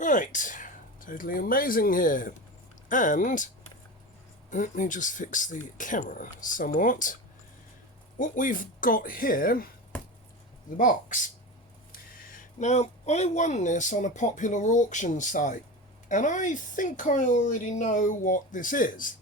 Right, totally amazing here. And let me just fix the camera somewhat. What we've got here, the box. Now, I won this on a popular auction site, and I think I already know what this is.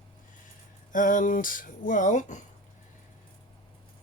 And, well,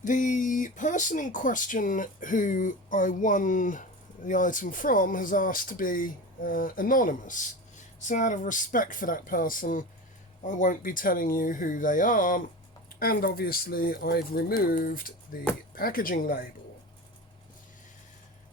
the person in question who I won the item from has asked to be anonymous. So out of respect for that person, I won't be telling you who they are, and obviously I've removed the packaging label.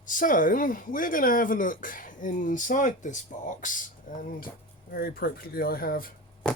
So we're going to have a look inside this box, and very appropriately I have a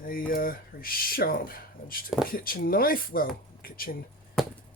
very sharp edged kitchen knife, well, kitchen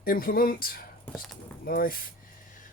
implement, just a knife.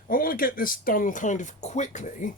I want to get this done kind of quickly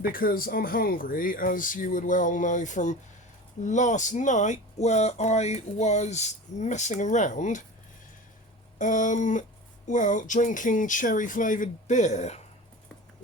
because I'm hungry, as you would well know from last night where I was messing around, well, drinking cherry flavoured beer.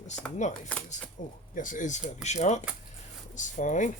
This knife is, oh yes, it is fairly sharp, that's fine.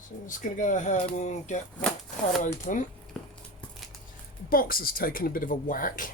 So I'm just going to go ahead and get that cut open. The box has taken a bit of a whack,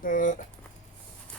but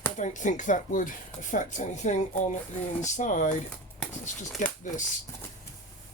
I don't think that would affect anything on the inside. So let's just get this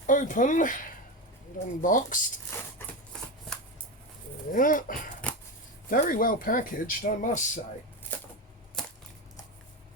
open and unboxed. Yeah. Very well packaged, I must say.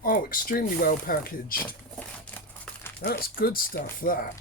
Oh, extremely well packaged. That's good stuff, that.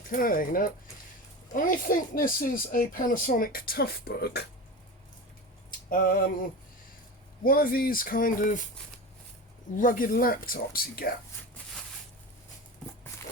Okay, now, I think this is a Panasonic Toughbook. One of these kind of rugged laptops you get.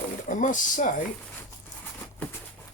And I must say,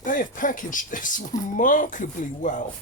they have packaged this remarkably well.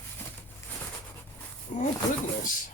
My goodness.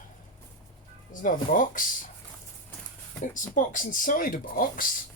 There's another box. It's a box inside a box.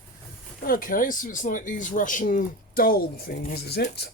Okay, so it's like these Russian doll things, is it?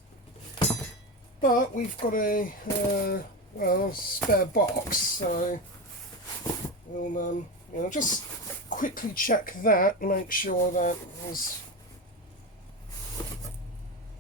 But we've got a well, spare box, so we'll just quickly check that and make sure that is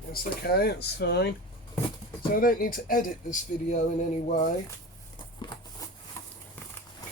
yes, okay, it's fine. So I don't need to edit this video in any way.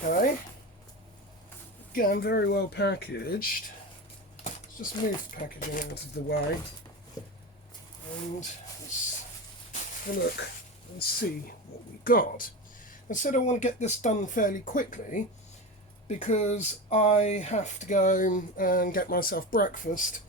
Okay. Again, very well packaged. Let's just move the packaging out of the way. And let's have a look and see what we got. I said I want to get this done fairly quickly because I have to go and get myself breakfast,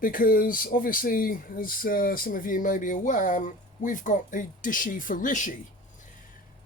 because obviously, as some of you may be aware, we've got a dishy for Rishi.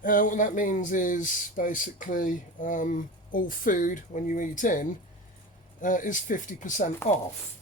What that means is basically all food when you eat in is 50% off.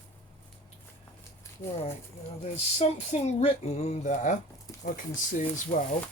Right, now there's something written there I can see as well.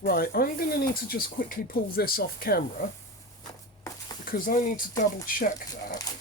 Right, I'm going to need to just quickly pull this off camera because I need to double check that.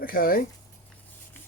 Okay,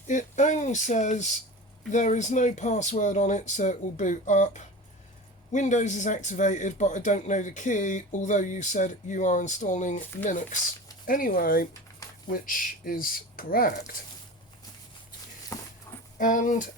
it only says there is no password on it, so it will boot up. Windows is activated, but I don't know the key, although you said you are installing Linux anyway, which is correct. And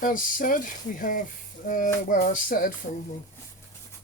as said, we have, well, as said from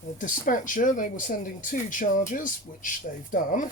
the dispatcher, they were sending 2 chargers, which they've done.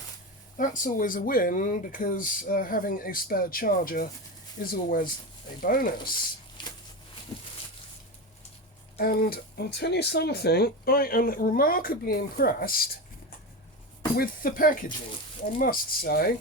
That's always a win, because having a spare charger is always a bonus. And I'll tell you something, I am remarkably impressed with the packaging, I must say.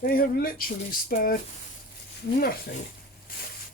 They have literally spared nothing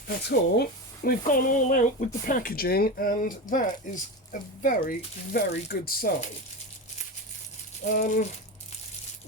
at all. We've gone all out with the packaging, and that is a very, very good sign.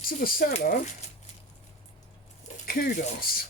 To the seller, kudos.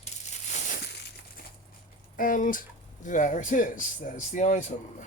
And there it is, there's the item.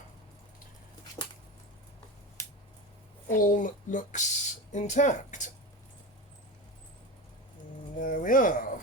All looks intact. And there we are.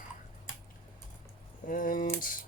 And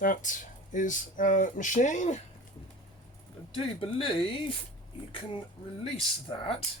that is our machine. I do believe you can release that.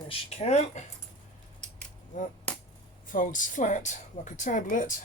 Yes, you can. That folds flat like a tablet.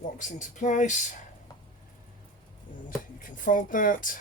Locks into place, and you can fold that,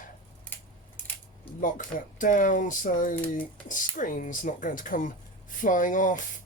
lock that down so the screen's not going to come flying off.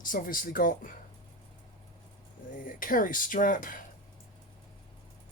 It's obviously got a carry strap.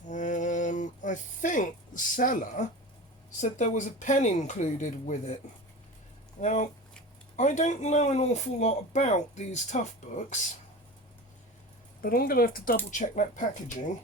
I think the seller said there was a pen included with it. Now, I don't know an awful lot about these Toughbooks, but I'm going to have to double check that packaging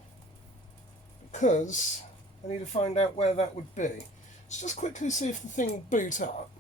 because I need to find out where that would be. Let's just quickly see if the thing will boot up.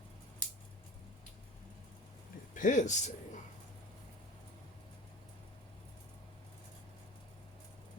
It appears to.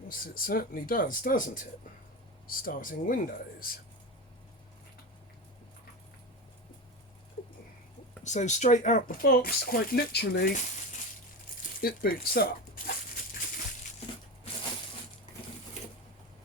Yes, it certainly does, doesn't it? Starting Windows. So straight out the box, quite literally, it boots up.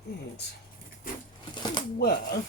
And where?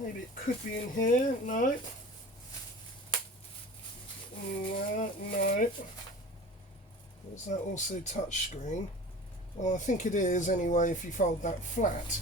Maybe it could be in here. No. No. Is that also touchscreen? Well, I think it is anyway if you fold that flat.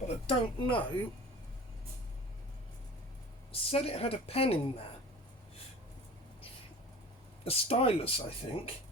But I don't know. It said it had a pen in there. A stylus, I think.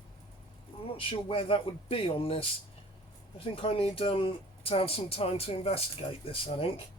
I'm not sure where that would be on this. I think I need to have some time to investigate this, I think.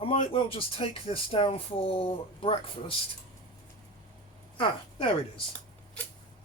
I might well just take this down for breakfast. Ah, there it is.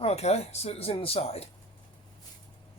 Okay, so it was in the side.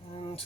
And,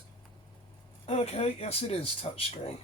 okay, yes it is touchscreen.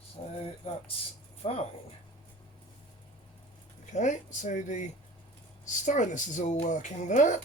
So that's fine. Okay, so the stylus is all working there.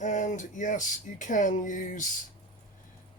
And yes, you can use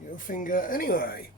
your finger anyway.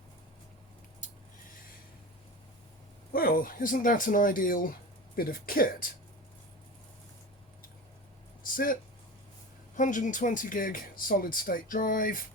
Well, isn't that an ideal bit of kit? That's it. 120 gig solid state drive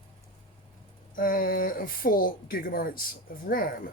and 4 gigabytes of RAM.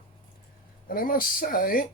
And I must say,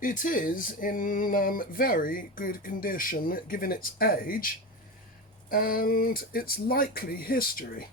it is in very good condition given its age and its likely history.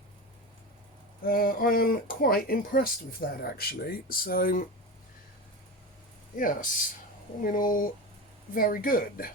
I am quite impressed with that actually, so yes, all in all, very good.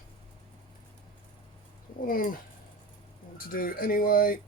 What I'm going to do anyway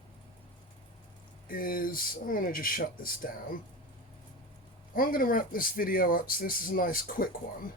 is I'm going to just shut this down. I'm going to wrap this video up so this is a nice quick one,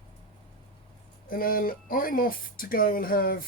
and then I'm off to go and have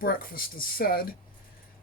breakfast as said,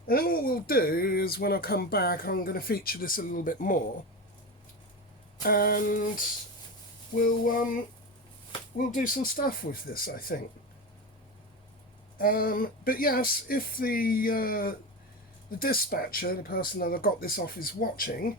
and then what we'll do is when I come back I'm going to feature this a little bit more, and we'll do some stuff with this, I think. But yes, if the dispatcher, the person that I got this off, is watching,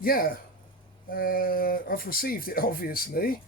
yeah, I've received it obviously.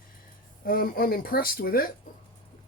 I'm impressed with it.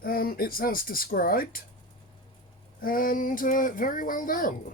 It's as described, and very well done.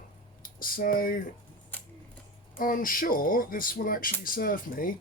So I'm sure this will actually serve me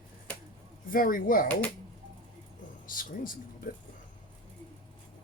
very well. Oh, the screen's a little bit.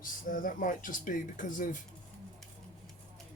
So that might just be because of,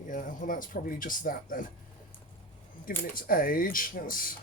yeah, well that's probably just that then. Given its age, that's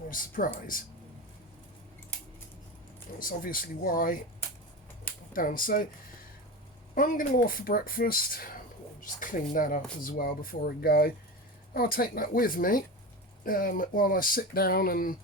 no surprise. That's obviously why I've done. So I'm going to go off for breakfast. I'll just clean that up as well before I go. I'll take that with me while I sit down and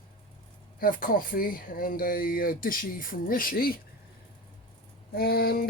have coffee and a dishy from Rishi. And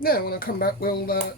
yeah, when I come back we'll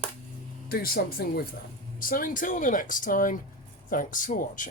do something with that. So until the next time, thanks for watching.